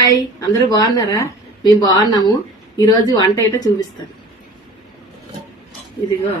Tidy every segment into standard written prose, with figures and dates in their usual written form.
Hi, అందరూ బాగున్నారా? మేము బాగున్నాము. ఈరోజు వంట అయితే చూపిస్తాను. ఇదిగో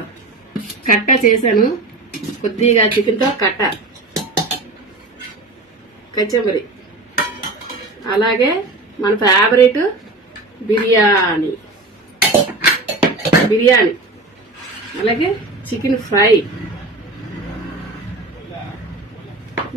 కట్ట చేశాను, కొద్దిగా చికెన్తో కట్ట కచంబరి, అలాగే మన ఫేవరెట్ బిర్యానీ, అలాగే చికెన్ ఫ్రై.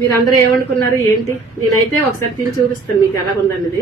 మీరందరూ ఏమనుకున్నారు ఏంటి? నేనైతే ఒకసారి తిని చూపిస్తాను మీకు ఎలా ఉందన్నది.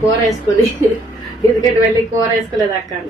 కూర వేసుకొని, ఎందుకంటే వెళ్ళి కూర వేసుకోలేదు అక్క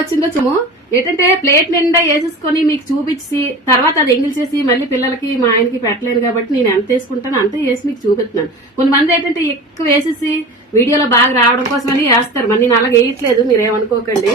వచ్చిందో ఏంటంటే ప్లేట్ నిండా వేసేసుకొని మీకు చూపించి తర్వాత అది ఎంగిల్ చేసి మళ్ళీ పిల్లలకి మా ఆయనకి పెట్టలేను కాబట్టి నేను ఎంత వేసుకుంటాను అంతే వేసి మీకు చూపిస్తున్నాను. కొంతమంది ఏంటంటే ఎక్కువ వేసేసి వీడియోలో బాగా రావడం కోసమని వేస్తారు, మరి నేను అలాగే వేయట్లేదు, మీరేమనుకోకండి.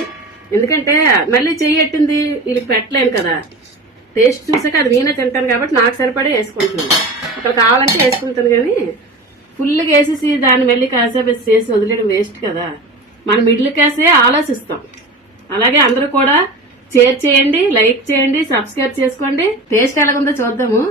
ఎందుకంటే మళ్ళీ చెయ్యట్టింది వీళ్ళకి పెట్టలేను కదా, టేస్ట్ చూసాక అది నేనే తింటాను కాబట్టి నాకు సరిపడే వేసుకుంటున్నాను. అక్కడ కావాలంటే వేసుకుంటాను, కానీ ఫుల్గా వేసేసి దాన్ని మళ్ళీ కాసేపు చేసి వదిలేయడం వేస్ట్ కదా. మనం మిడిల్ క్లాసే ఆలోచిస్తాం. అలాగే అందరూ కూడా షేర్ చేయండి, లైక్ చేయండి, సబ్స్క్రైబ్ చేసుకోండి. టేస్ట్ ఎలాగుందో చూద్దాము.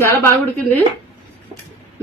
చాలా బాగా ఉడికింది.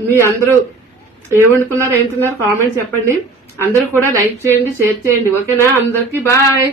మీ అందరూ ఏమనుకున్నారు ఏంటున్నారు కామెంట్స్ చెప్పండి. అందరూ కూడా లైక్ చేయండి, షేర్ చేయండి. ఓకేనా? అందరికీ బాయ్.